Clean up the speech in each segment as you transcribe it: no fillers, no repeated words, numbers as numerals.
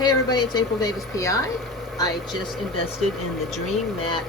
Hey everybody, it's April Davis PI. I just invested in the Dream Mat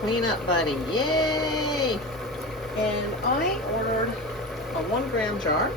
Cleanup Buddy. Yay! And I ordered a 1 gram jar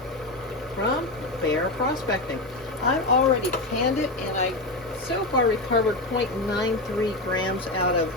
from Bear Prospecting. I've already panned it and I so far recovered 0.93 grams out of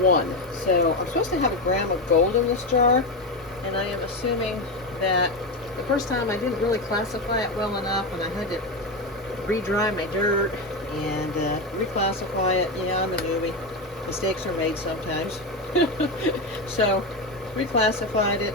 1. So I'm supposed to have a gram of gold in this jar, and I am assuming that the first time I didn't really classify it well enough and I had to re-dry my dirt and reclassify it. Yeah, I'm a newbie. Mistakes are made sometimes. So, reclassified it.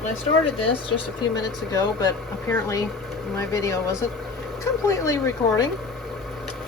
And I started this just a few minutes ago, but apparently my video wasn't completely recording.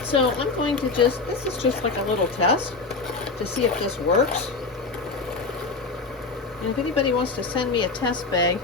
So I'm going to this is just like a little test to see if this works. And if anybody wants to send me a test bag,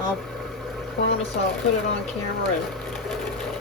I'll promise I'll put it on camera and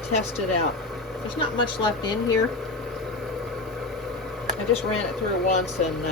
test it out. There's not much left in here. I just ran it through once and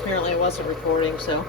apparently it wasn't recording, so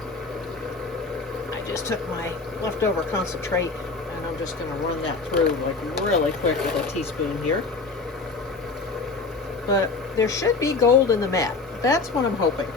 I just took my leftover concentrate and I'm just going to run that through like really quick with a teaspoon here. But there should be gold in the mat. That's what I'm hoping.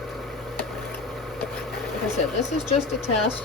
Like I said, this is just a test.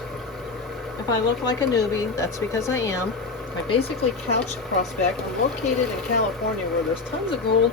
If I look like a newbie, that's because I am. I basically couch prospect. I'm located in California where there's tons of gold,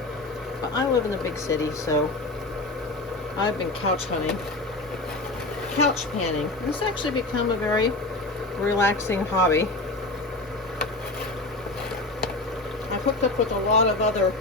but I live in a big city, so I've been couch hunting, couch panning. This actually become a very relaxing hobby. I've hooked up with a lot of other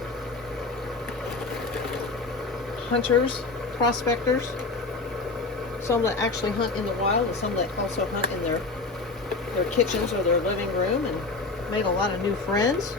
hunters, prospectors, some that actually hunt in the wild and some that also hunt in their kitchens or their living room, and made a lot of new friends.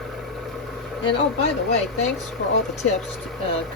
And oh, by the way, thanks for all the tips.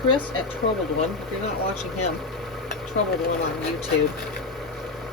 Chris at Troubled One, if you're not watching him, Troubled One on YouTube.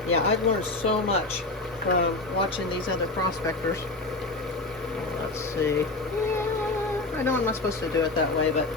Yeah, I've learned so much from watching these other prospectors. Let's see. Yeah, I know I'm not supposed to do it that way, but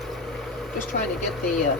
just trying to get the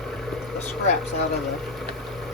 scraps out of the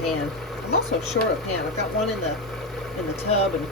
pan. I'm also short a pan. I've got one in the tub and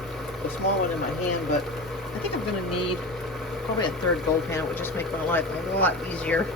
the small one in my hand, but I think I'm going to need probably a third gold pan. It would just make my life a lot easier.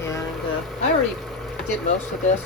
And I already did most of this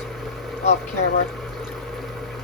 off camera.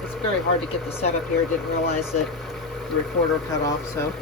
It's very hard to get the setup here. Didn't realize that the recorder cut off, so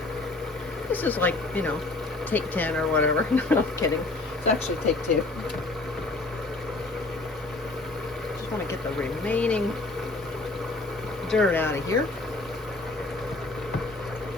this is like, you know, take 10 or whatever. No, I'm kidding. It's actually take 2. Just want to get the remaining dirt out of here.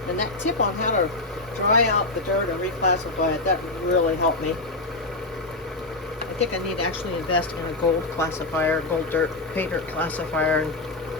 And that tip on how to dry out the dirt and reclassify it, that really helped me. I think I need to actually invest in a gold classifier, gold dirt, pay dirt classifier, and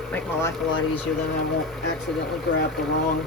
make my life a lot easier. Then I won't accidentally grab the wrong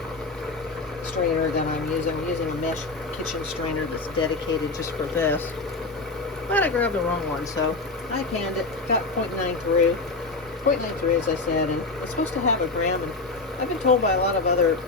strainer that I'm using. I'm using a mesh kitchen strainer that's dedicated just for this. But I grabbed the wrong one, so I panned it, got 0.93. 0.93 as I said, and it's supposed to have a gram, and I've been told by a lot of other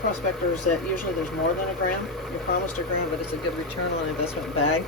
prospectors that usually there's more than a gram. You're promised a gram, but it's a good return on investment bag.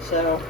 So,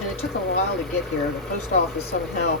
and it took a while to get here. The post office somehow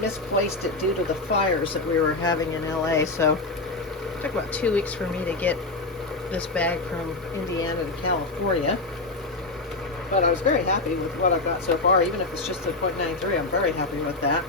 misplaced it due to the fires that we were having in LA. So it took about 2 weeks for me to get this bag from Indiana to California. But I was very happy with what I got so far. Even if it's just a 0.93, I'm very happy with that.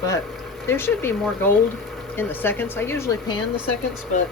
But there should be more gold in the seconds. I usually pan the seconds, but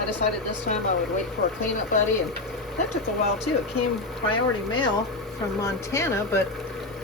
I decided this time I would wait for a cleanup buddy, and that took a while too. It came priority mail from Montana, but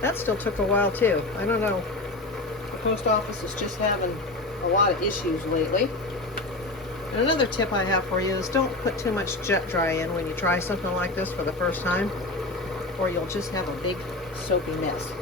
that still took a while too. I don't know. The post office is just having a lot of issues lately. And another tip I have for you is don't put too much jet dry in when you try something like this for the first time, or you'll just have a big soapy mess.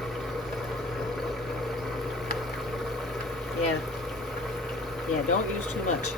Yeah, don't use too much.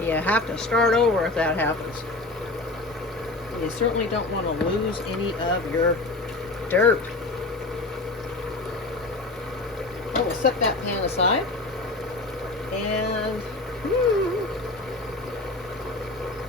You have to start over if that happens. And you certainly don't want to lose any of your dirt. Well, we'll set that pan aside. And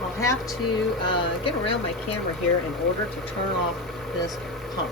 I'll have to get around my camera here in order to turn off this pump.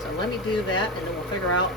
So let me do that, and then we'll figure out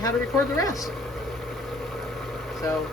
how to record the rest. So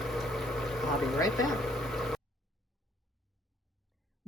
I'll be right back.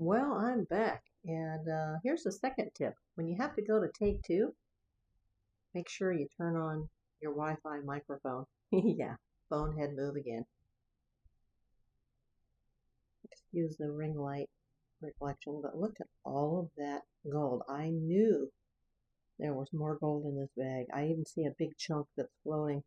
Well, I'm back, and here's the second tip. When you have to go to take two, make sure you turn on your Wi-Fi microphone. Yeah, bonehead move again. Excuse the ring light reflection, but look at all of that gold. I knew there was more gold in this bag. I even see a big chunk that's floating.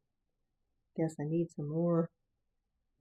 Guess I need some more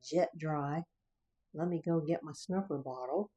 jet dry. Let me go get my snuffer bottle,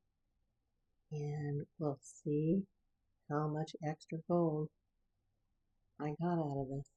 and we'll see how much extra gold I got out of this.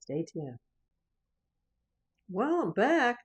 Stay tuned. Well, I'm back,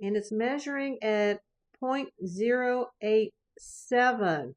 and it's measuring at 0.087.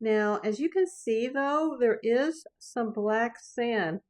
Now, as you can see, though, there is some black sand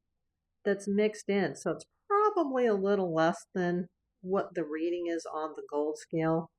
that's mixed in, so it's probably a little less than what the reading is on the gold scale.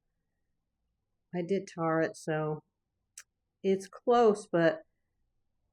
I did tar it, so it's close, but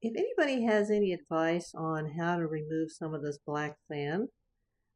if anybody has any advice on how to remove some of this black sand,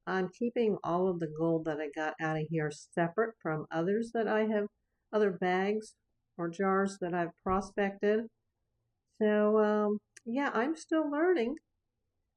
I'm keeping all of the gold that I got out of here separate from others that I have, other bags or jars that I've prospected. So, yeah, I'm still learning,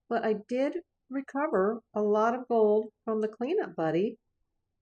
but I did recover a lot of gold from the cleanup buddy.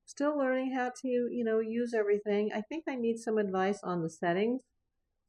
Still learning how to, use everything. I think I need some advice on the settings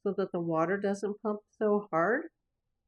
so that the water doesn't pump so hard.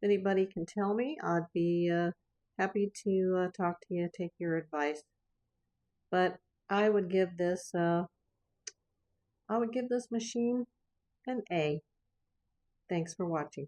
If anybody can tell me, I'd be happy to talk to you, take your advice. But I would give this machine an A. Thanks for watching.